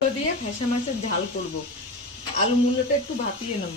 দিয়ে ভেসা মাছের ঝাল করব। আলু মূলোটা একটু ভাপিয়ে নেব।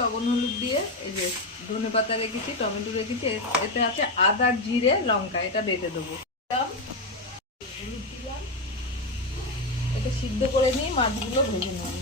লবণ হলুদ দিয়ে এই যে ধনেপাতা রেখেছি, টমেটো রেখেছি, এতে আছে আদা জিরে লঙ্কা, এটা বেটে দেবো। হলুদ দিলাম, এটা সিদ্ধ করে নিয়ে মাছগুলো ভেজে নেব।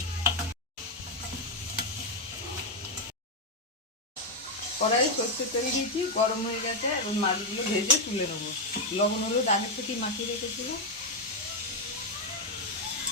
কড়াই সর্ষের তেল দিয়েছি, গরম হয়ে গেছে, এবং মাছগুলো ভেজে তুলে নেবো। লবণ হলুদ আগে থেকেই মাখিয়ে রেখেছিল।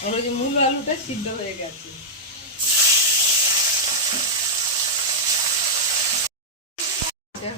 আর ওই যে মূল আলুটা সিদ্ধ হয়ে গেছে,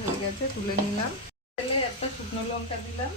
হয়ে গেছে, তুলে নিলাম। তেলে একটা শুকনো লঙ্কা দিলাম,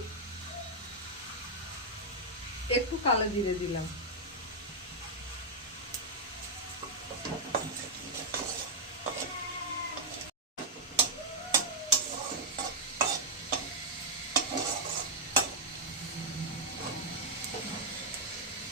একটু কালো জিরে দিলাম,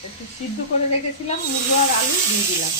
একটু সিদ্ধ করে রেখেছিলাম মুলো আর আলু দিয়ে দিলাম।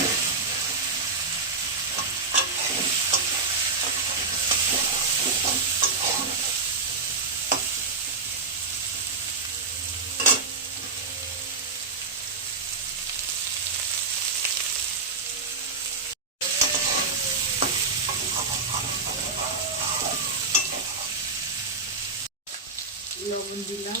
লবণ দিলাম,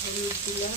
হলুদ দিলাম,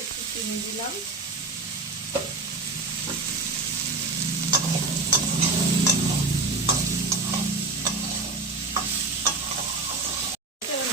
একটু চিনি দিলাম,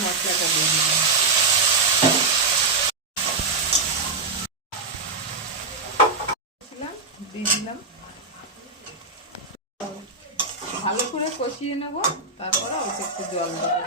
মশলাটা দিয়ে দিলাম। দিয়ে দিলাম, ভালো করে কষিয়ে নেব, তারপরে অল্প একটু জল দেবো।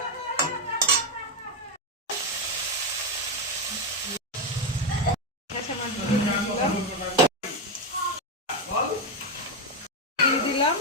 দিলাম,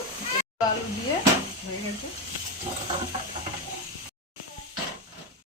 আলু দিয়ে হয়ে গেছে।